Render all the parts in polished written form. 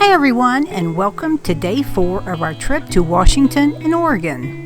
Hi everyone, and welcome to day 4 of our trip to Washington and Oregon.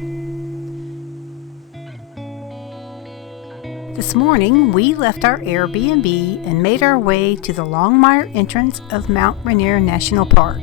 This morning we left our Airbnb and made our way to the Longmire entrance of Mount Rainier National Park.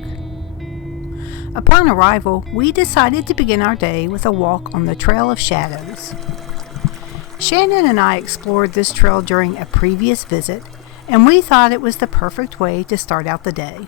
Upon arrival, we decided to begin our day with a walk on the Trail of Shadows. Shannon and I explored this trail during a previous visit, and we thought it was the perfect way to start out the day.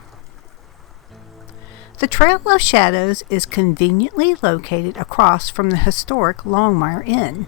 The Trail of Shadows is conveniently located across from the historic Longmire Inn.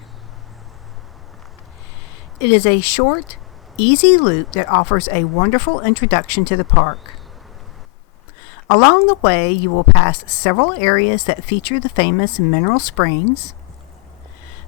It is a short, easy loop that offers a wonderful introduction to the park. Along the way, you will pass several areas that feature the famous mineral springs,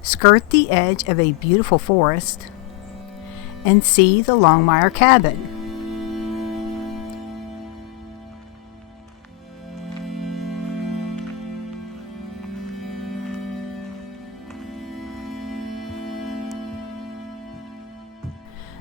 skirt the edge of a beautiful forest, and see the Longmire cabin.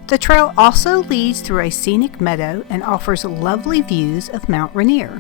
The trail also leads through a scenic meadow and offers lovely views of Mount Rainier.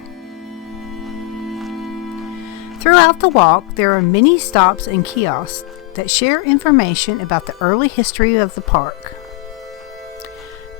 Throughout the walk, there are many stops and kiosks that share information about the early history of the park.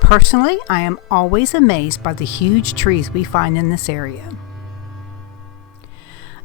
Personally, I am always amazed by the huge trees we find in this area.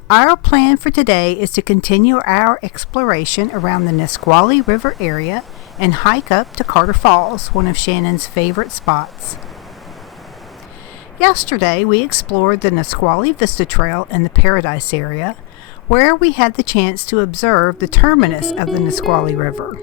Our plan for today is to continue our exploration around the Nisqually River area and hike up to Carter Falls, one of Shannon's favorite spots. Yesterday, we explored the Nisqually Vista Trail in the Paradise area, where we had the chance to observe the terminus of the Nisqually River.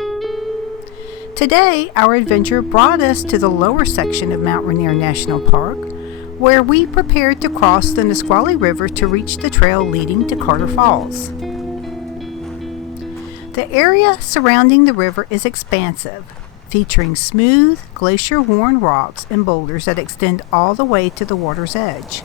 Today, our adventure brought us to the lower section of Mount Rainier National Park, where we prepared to cross the Nisqually River to reach the trail leading to Carter Falls. The area surrounding the river is expansive, featuring smooth, glacier-worn rocks and boulders that extend all the way to the water's edge.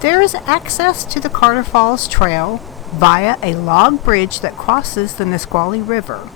There is access to the Carter Falls Trail via a log bridge that crosses the Nisqually River.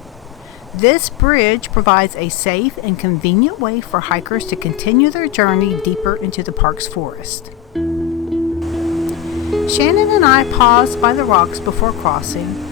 This bridge provides a safe and convenient way for hikers to continue their journey deeper into the park's forest. Shannon and I paused by the rocks before crossing,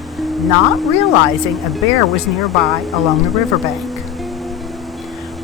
not realizing a bear was nearby along the riverbank.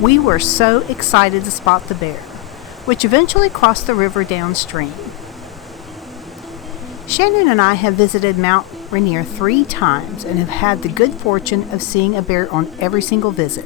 We were so excited to spot the bear, which eventually crossed the river downstream. Shannon and I have visited Mount Rainier 3 times and have had the good fortune of seeing a bear on every single visit.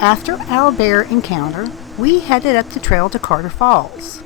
After our bear encounter, we headed up the trail to Carter Falls.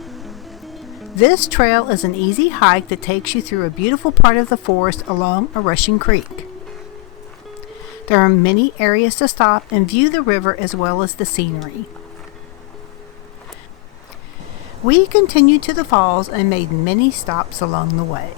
This trail is an easy hike that takes you through a beautiful part of the forest along a rushing creek. There are many areas to stop and view the river as well as the scenery. We continued to the falls and made many stops along the way.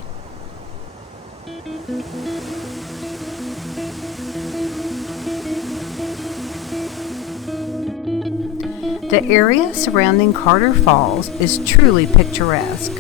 The area surrounding Carter Falls is truly picturesque,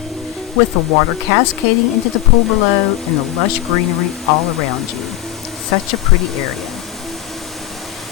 with the water cascading into the pool below and the lush greenery all around you. Such a pretty area.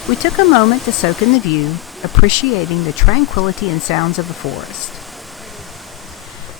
We took a moment to soak in the view, appreciating the tranquility and sounds of the forest.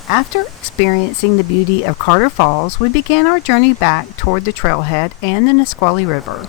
After experiencing the beauty of Carter Falls, we began our journey back toward the trailhead and the Nisqually River.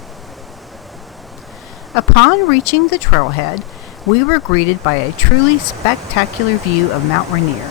Upon reaching the trailhead, we were greeted by a truly spectacular view of Mount Rainier.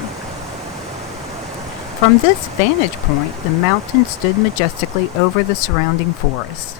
From this vantage point, the mountain stood majestically over the surrounding forest.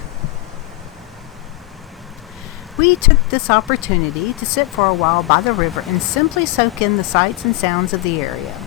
We took this opportunity to sit for a while by the river and simply soak in the sights and sounds of the area.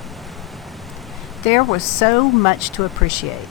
There was so much to appreciate: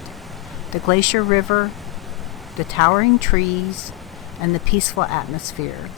the glacier river, the towering trees, and the peaceful atmosphere,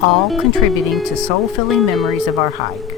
all contributing to soul-filling memories of our hike.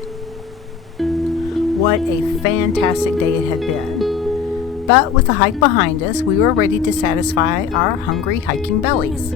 What a fantastic day it had been. But with the hike behind us, we were ready to satisfy our hungry hiking bellies.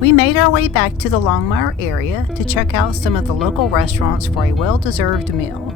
We made our way back to the Longmire area to check out some of the local restaurants for a well-deserved meal.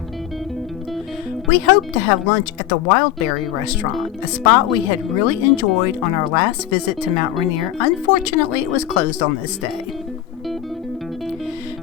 We hoped to have lunch at the Wildberry restaurant, a spot we had really enjoyed on our last visit to Mount Rainier. Unfortunately, it was closed on this day.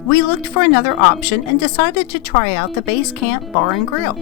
We looked for another option and decided to try out the Base Camp Bar and Grill.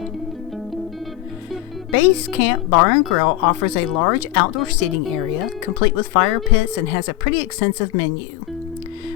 Base Camp Bar and Grill offers a large outdoor seating area, complete with fire pits, and has a pretty extensive menu.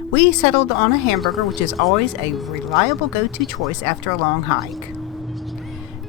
We settled on a hamburger, which is always a reliable go-to choice after a long hike.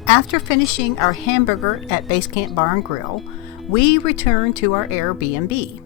After finishing our hamburger at Base Camp Bar and Grill, we returned to our Airbnb.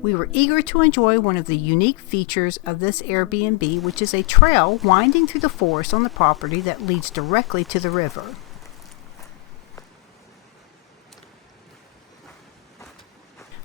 We were eager to enjoy one of the unique features of this Airbnb, which is a trail winding through the forest on the property that leads directly to the river.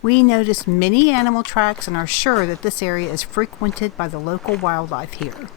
We noticed many animal tracks and are sure that this area is frequented by the local wildlife here.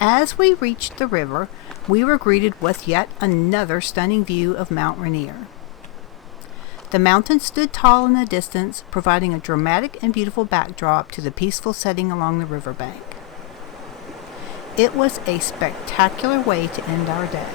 As we reached the river, we were greeted with yet another stunning view of Mount Rainier. The mountain stood tall in the distance, providing a dramatic and beautiful backdrop to the peaceful setting along the riverbank. It was a spectacular way to end our day.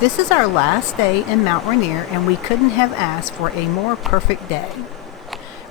This is our last day in Mount Rainier, and we couldn't have asked for a more perfect day.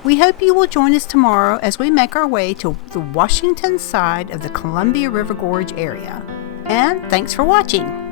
We hope you will join us tomorrow as we make our way to the Washington side of the Columbia River Gorge area. And thanks for watching!